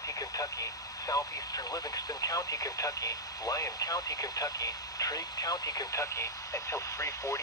County, Kentucky, southeastern Livingston County, Kentucky, Lyon County, Kentucky, Trigg County, Kentucky, until 3:45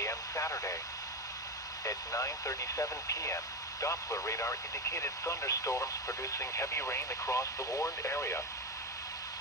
a.m. Saturday. At 9:37 p.m., Doppler radar indicated thunderstorms producing heavy rain across the warned area.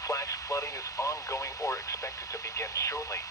Flash flooding is ongoing or expected to begin shortly.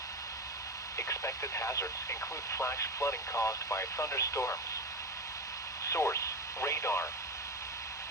Expected hazards include flash flooding caused by thunderstorms. Source: radar.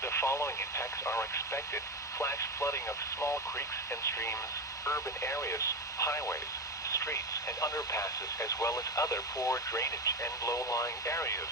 The following impacts are expected: flash flooding of small creeks and streams, urban areas, highways, streets and underpasses, as well as other poor drainage and low-lying areas.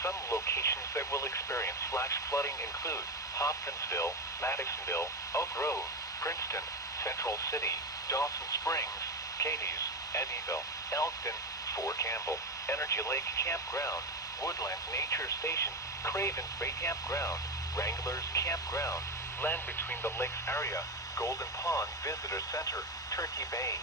Some locations that will experience flash flooding include Hopkinsville, Madisonville, Oak Grove, Princeton, Central City, Dawson Springs, Cadiz, Eddyville, Elkton, Fort Campbell, Energy Lake Campground, Woodland Nature Station, Cravens Bay Campground, Wranglers Campground, Land Between the Lakes area, Golden Pond Visitor Center, Turkey Bay,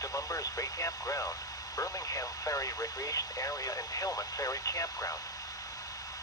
DeLumbers Bay Campground, Birmingham Ferry Recreation Area and Hillman Ferry Campground.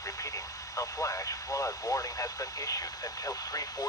Repeating, a flash flood warning has been issued until 3:45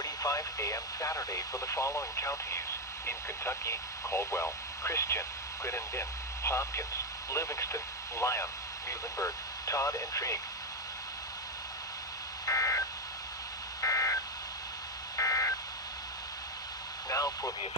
a.m. Saturday for the following counties: in Kentucky, Caldwell, Christian, Crittenden, Hopkins, Livingston, Lyon, Muhlenberg, Todd and Trigg.